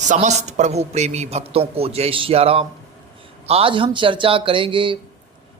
समस्त प्रभु प्रेमी भक्तों को जय सिया राम। आज हम चर्चा करेंगे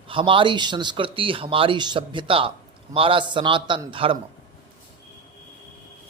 हमारी संस्कृति, हमारी सभ्यता, हमारा सनातन धर्म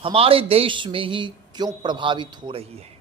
हमारे देश में ही क्यों प्रभावित हो रही है।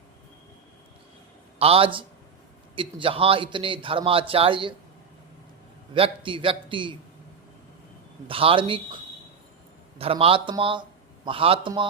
आज जहाँ इतने धर्माचार्य व्यक्ति धार्मिक धर्मात्मा महात्मा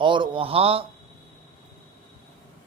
और वहाँ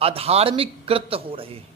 अधार्मिक कृत्य हो रहे हैं,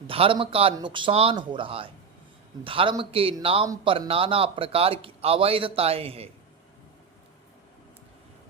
धर्म का नुकसान हो रहा है, धर्म के नाम पर नाना प्रकार की अवैधताएं हैं।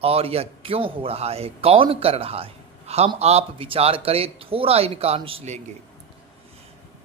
और यह क्यों हो रहा है, कौन कर रहा है, हम आप विचार करें, थोड़ा इनका अंश लेंगे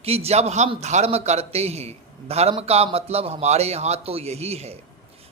कि जब हम धर्म करते हैं, धर्म का मतलब हमारे यहाँ तो यही है,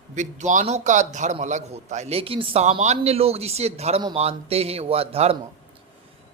विद्वानों का धर्म अलग होता है, लेकिन सामान्य लोग जिसे धर्म मानते हैं वह धर्म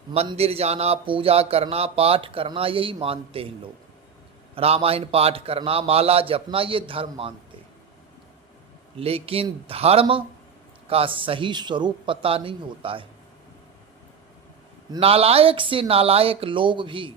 मंदिर जाना, पूजा करना, पाठ करना, यही मानते हैं लोग। रामायण पाठ करना, माला जपना, ये धर्म मानते हैं। लेकिन धर्म का सही स्वरूप पता नहीं होता है। नालायक से नालायक लोग भी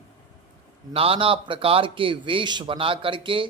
नाना प्रकार के वेश बना करके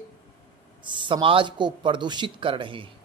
समाज को प्रदूषित कर रहे हैं,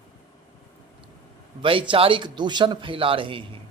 वैचारिक दूषण फैला रहे हैं,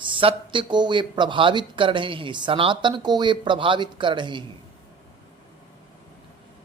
सत्य को वे प्रभावित कर रहे हैं, सनातन को वे प्रभावित कर रहे हैं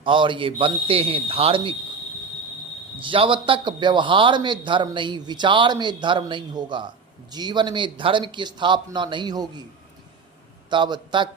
और ये बनते हैं धार्मिक। जब तक व्यवहार में धर्म नहीं, विचार में धर्म नहीं होगा, जीवन में धर्म की स्थापना नहीं होगी, तब तक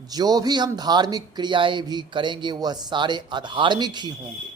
जो भी हम धार्मिक क्रियाएं भी करेंगे वह सारे अधार्मिक ही होंगे।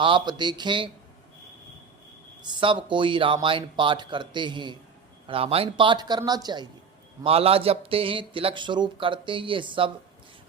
आप देखें, सब कोई रामायण पाठ करते हैं, रामायण पाठ करना चाहिए, माला जपते हैं, तिलक स्वरूप करते हैं, ये सब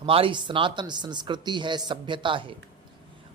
हमारी सनातन संस्कृति है, सभ्यता है।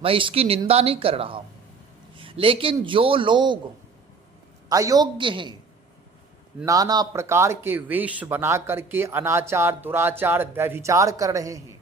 मैं इसकी निंदा नहीं कर रहा हूँ, लेकिन जो लोग अयोग्य हैं, नाना प्रकार के वेश बना करके अनाचार, दुराचार, व्यभिचार कर रहे हैं,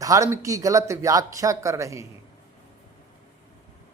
धर्म की गलत व्याख्या कर रहे हैं,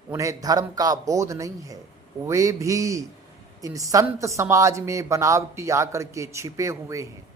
उन्हें धर्म का बोध नहीं है, वे भी इन संत समाज में बनावटी आकर के छिपे हुए हैं,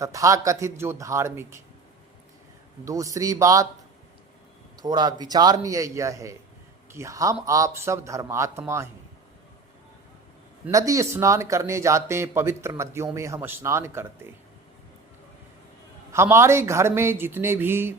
तथाकथित जो धार्मिक है। दूसरी बात थोड़ा विचारणीय यह है कि हम आप सब धर्मात्मा हैं। नदी स्नान करने जाते हैं, पवित्र नदियों में हम स्नान करते हैं। हमारे घर में जितने भी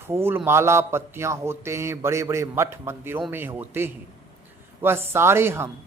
फूल माला पत्तियां होते हैं, बड़े बड़े मठ मंदिरों में होते हैं, वह सारे हम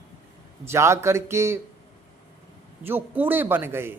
जा कर के जो कूड़े बन गए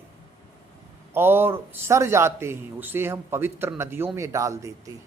और सड़ जाते हैं, उसे हम पवित्र नदियों में डाल देते हैं।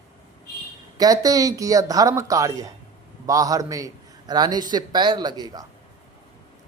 कहते हैं कि यह धर्म कार्य है, बाहर में रहने से पैर लगेगा।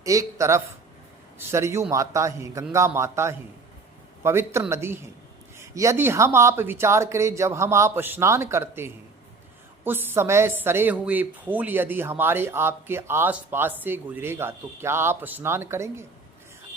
एक तरफ सरयू माता है, गंगा माता है, पवित्र नदी है। यदि हम आप विचार करें, जब हम आप स्नान करते हैं उस समय सड़े हुए फूल यदि हमारे आपके आस पास से गुजरेगा तो क्या आप स्नान करेंगे,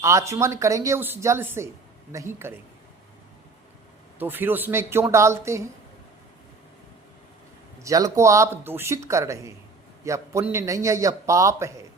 आचमन करेंगे उस जल से? नहीं करेंगे। तो फिर उसमें क्यों डालते हैं? जल को आप दूषित कर रहे हैं। यह पुण्य नहीं है, यह पाप है।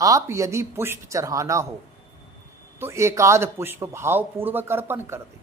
आप यदि पुष्प चढ़ाना हो तो एकाध पुष्प भावपूर्वक अर्पण कर दें,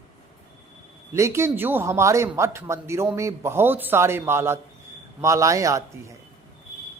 लेकिन जो हमारे मठ मंदिरों में बहुत सारे मालाएं आती हैं,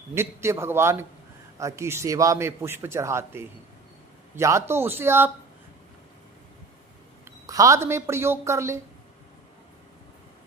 नित्य भगवान की सेवा में पुष्प चढ़ाते हैं, या तो उसे आप खाद में प्रयोग कर ले,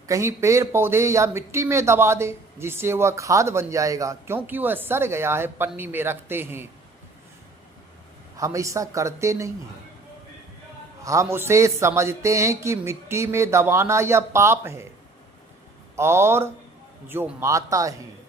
कहीं पेड़ पौधे या मिट्टी में दबा दे, जिससे वह खाद बन जाएगा, क्योंकि वह सड़ गया है, पन्नी में रखते हैं। हम ऐसा करते नहीं हैं। हम उसे समझते हैं कि मिट्टी में दबाना यह पाप है। और जो माता हैं,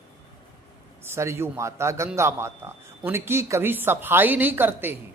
सरयू माता, गंगा माता, उनकी कभी सफाई नहीं करते हैं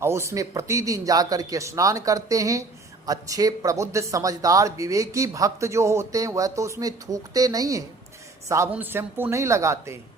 और उसमें प्रतिदिन जाकर के स्नान करते हैं। अच्छे प्रबुद्ध समझदार विवेकी भक्त जो होते हैं वह तो उसमें थूकते नहीं हैं, साबुन शैम्पू नहीं लगाते हैं,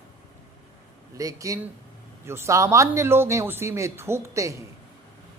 लेकिन जो सामान्य लोग हैं उसी में थूकते हैं,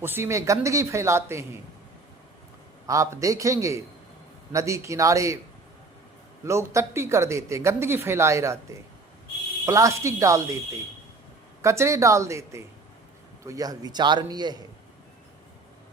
उसी में गंदगी फैलाते हैं। आप देखेंगे नदी किनारे लोग टट्टी कर देते, गंदगी फैलाए रहते, प्लास्टिक डाल देते, कचरे डाल देते। तो यह विचारणीय है।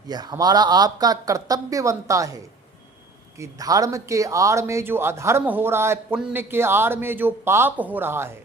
यह हमारा आपका कर्तव्य बनता है कि धर्म के आड़ में जो अधर्म हो रहा है, पुण्य के आड़ में जो पाप हो रहा है,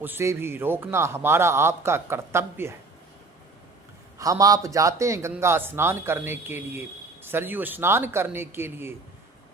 उसे भी रोकना हमारा आपका कर्तव्य है। हम आप जाते हैं गंगा स्नान करने के लिए, सरयू स्नान करने के लिए,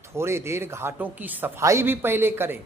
थोड़े देर घाटों की सफाई भी पहले करें।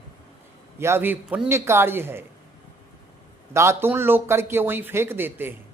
यह भी पुण्य कार्य है। दातून लोग करके वहीं फेंक देते हैं,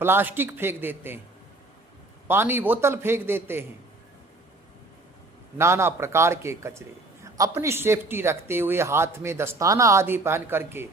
प्लास्टिक फेंक देते हैं, पानी बोतल फेंक देते हैं, नाना प्रकार के कचरे, अपनी सेफ्टी रखते हुए हाथ में दस्ताना आदि पहन करके,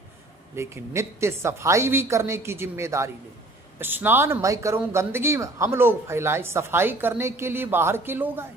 लेकिन नित्य सफाई भी करने की जिम्मेदारी ले। स्नान मैं करूं, गंदगी हम लोग फैलाएं, सफाई करने के लिए बाहर के लोग आए।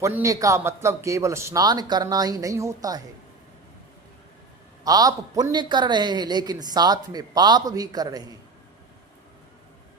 पुण्य का मतलब केवल स्नान करना ही नहीं होता है। आप पुण्य कर रहे हैं लेकिन साथ में पाप भी कर रहे हैं।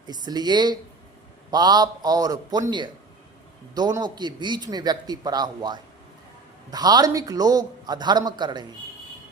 इसलिए पाप और पुण्य दोनों के बीच में व्यक्ति पड़ा हुआ है। धार्मिक लोग अधर्म कर रहे हैं,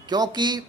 क्योंकि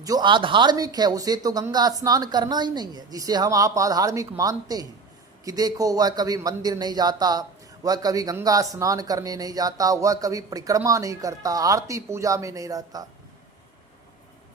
जो अधार्मिक है उसे तो गंगा स्नान करना ही नहीं है। जिसे हम आप अधार्मिक मानते हैं कि देखो वह कभी मंदिर नहीं जाता, वह कभी गंगा स्नान करने नहीं जाता, वह कभी परिक्रमा नहीं करता, आरती पूजा में नहीं रहता,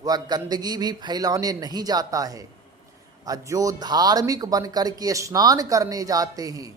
वह गंदगी भी फैलाने नहीं जाता है। और जो धार्मिक बन कर के स्नान करने जाते हैं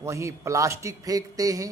वहीं प्लास्टिक फेंकते हैं,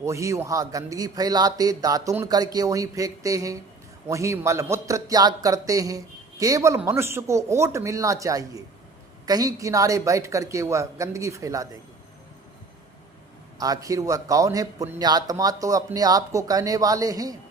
वही वहाँ गंदगी फैलाते, दातून करके वहीं फेंकते हैं, वहीं मलमूत्र त्याग करते हैं। केवल मनुष्य को ओट मिलना चाहिए, कहीं किनारे बैठ करके वह गंदगी फैला देंगे। आखिर वह कौन है? पुण्यात्मा तो अपने आप को कहने वाले हैं।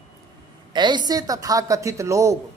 ऐसे तथाकथित लोग,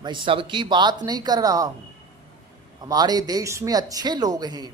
मैं सबकी बात नहीं कर रहा हूँ, हमारे देश में अच्छे लोग हैं।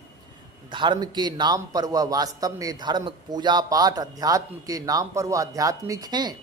धर्म के नाम पर वह वास्तव में धर्म, पूजा पाठ, अध्यात्म के नाम पर वह आध्यात्मिक हैं,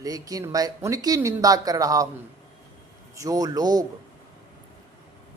लेकिन मैं उनकी निंदा कर रहा हूँ जो लोग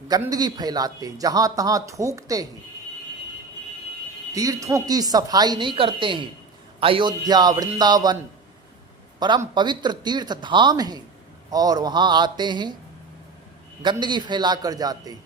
गंदगी फैलाते हैं, जहाँ तहाँ थूकते हैं, तीर्थों की सफाई नहीं करते हैं। अयोध्या, वृंदावन परम पवित्र तीर्थ धाम हैं और वहाँ आते हैं, गंदगी फैला कर जाते हैं।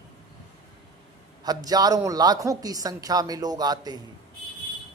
हजारों लाखों की संख्या में लोग आते हैं।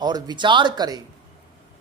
और विचार करें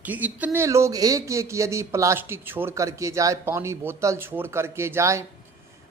कि इतने लोग एक एक यदि प्लास्टिक छोड़ करके जाए, पानी बोतल छोड़ करके जाए,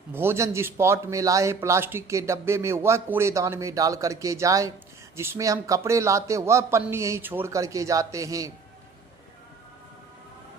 भोजन जिस पॉट में लाए प्लास्टिक के डब्बे में वह कूड़ेदान में डाल करके जाए, जिसमें हम कपड़े लाते वह पन्नी यहीं छोड़ करके जाते हैं,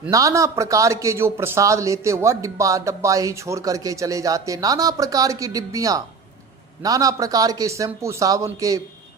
नाना प्रकार के जो प्रसाद लेते वह डब्बा यहीं छोड़ करके चले जाते, नाना प्रकार की डिब्बियाँ, नाना प्रकार के शैम्पू, साबुन के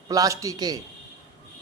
प्लास्टिकें,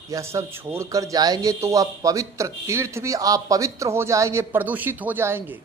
यह सब छोड़कर जाएंगे तो वह पवित्र तीर्थ भी आप पवित्र हो जाएंगे, प्रदूषित हो जाएंगे।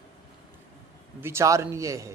विचारणीय है,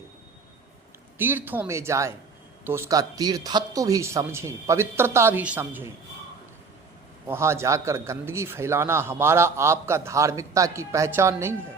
तीर्थों में जाएं तो उसका तीर्थत्व भी समझें, पवित्रता भी समझें। वहाँ जाकर गंदगी फैलाना हमारा आपका धार्मिकता की पहचान नहीं है।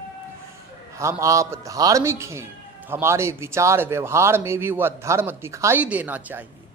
हम आप धार्मिक हैं तो हमारे विचार व्यवहार में भी वह धर्म दिखाई देना चाहिए।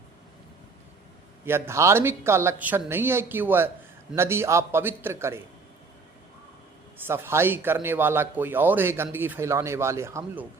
यह धार्मिक का लक्षण नहीं है कि वह नदी आप पवित्र करे। सफाई करने वाला कोई और है, गंदगी फैलाने वाले हम लोग।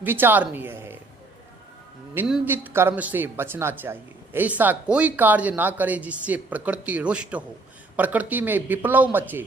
विचारणीय है, निंदित कर्म से बचना चाहिए। ऐसा कोई कार्य ना करे जिससे प्रकृति रुष्ट हो, प्रकृति में विप्लव मचे,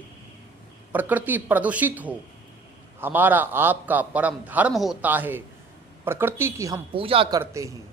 प्रकृति प्रदूषित हो। हमारा आपका परम धर्म होता है, प्रकृति की हम पूजा करते हैं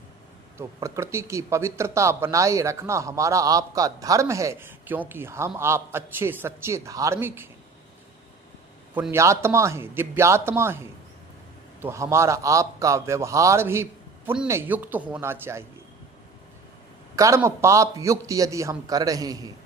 तो प्रकृति की पवित्रता बनाए रखना हमारा आपका धर्म है, क्योंकि हम आप अच्छे सच्चे धार्मिक हैं, पुण्यात्मा हैं, दिव्यात्मा हैं। तो हमारा आपका व्यवहार भी पुण्य युक्त होना चाहिए। कर्म पाप युक्त यदि हम कर रहे हैं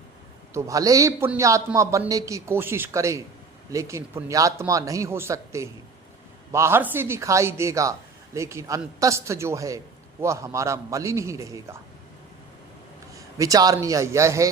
तो भले ही पुण्यात्मा बनने की कोशिश करें, लेकिन पुण्यात्मा नहीं हो सकते हैं। बाहर से दिखाई देगा लेकिन अंतस्थ जो है वह हमारा मलिन ही रहेगा। विचारणीय यह है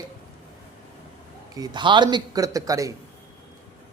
कि धार्मिक कृत्य करें,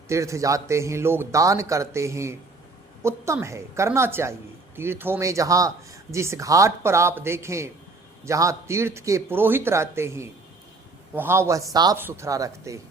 तीर्थ जाते हैं लोग, दान करते हैं, उत्तम है, करना चाहिए। तीर्थों में जहाँ जिस घाट पर आप देखें जहाँ तीर्थ के पुरोहित रहते हैं वहाँ वह साफ सुथरा रखते हैं,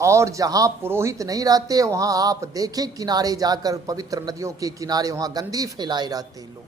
और जहाँ पुरोहित नहीं रहते वहाँ आप देखें किनारे जाकर पवित्र नदियों के किनारे वहाँ गंदगी फैलाए रहते हैं लोग।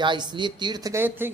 क्या इसलिए तीर्थ गए थे?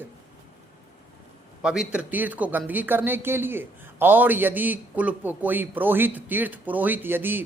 पवित्र तीर्थ को गंदगी करने के लिए? और यदि कोई पुरोहित, तीर्थ पुरोहित यदि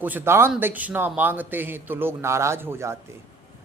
कुछ दान दक्षिणा मांगते हैं तो लोग नाराज हो जाते हैं।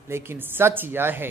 लेकिन सच यह है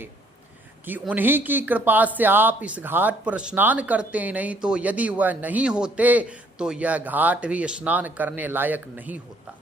कि उन्हीं की कृपा से आप इस घाट पर स्नान करते हैं, नहीं तो यदि वह नहीं होते तो यह घाट भी स्नान करने लायक नहीं होता।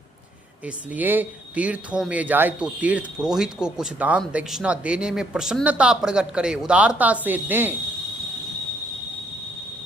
इसलिए तीर्थों में जाए तो तीर्थ पुरोहित को कुछ दान दक्षिणा देने में प्रसन्नता प्रकट करें, उदारता से दें,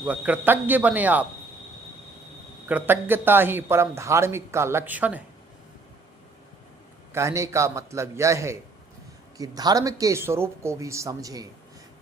वह कृतज्ञ बने। आप कृतज्ञता ही परम धार्मिक का लक्षण है। कहने का मतलब यह है कि धर्म के स्वरूप को भी समझें।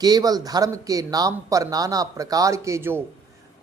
केवल धर्म के नाम पर नाना प्रकार के जो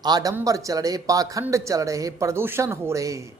आडंबर चल रहे, पाखंड चल रहे, प्रदूषण हो रहे हैं,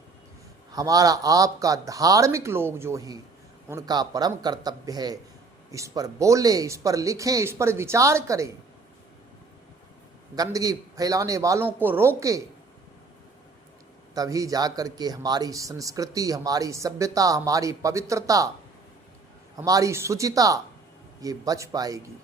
हमारा आपका धार्मिक लोग जो हैं उनका परम कर्तव्य है इस पर बोले, इस पर लिखें, इस पर विचार करें, गंदगी फैलाने वालों को रोके। तभी जाकर के हमारी संस्कृति, हमारी सभ्यता, हमारी पवित्रता, हमारी शुचिता ये बच पाएगी।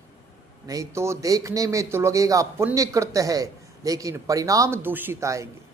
नहीं तो देखने में तो लगेगा पुण्य कृत्य है, लेकिन परिणाम दूषित आएंगे।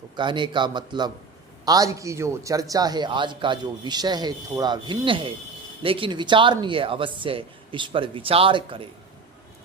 तो कहने का मतलब आज की जो चर्चा है, आज का जो विषय है थोड़ा भिन्न है, लेकिन विचारणीय अवश्य, इस पर विचार करें।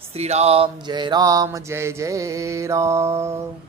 श्री राम जय जय राम।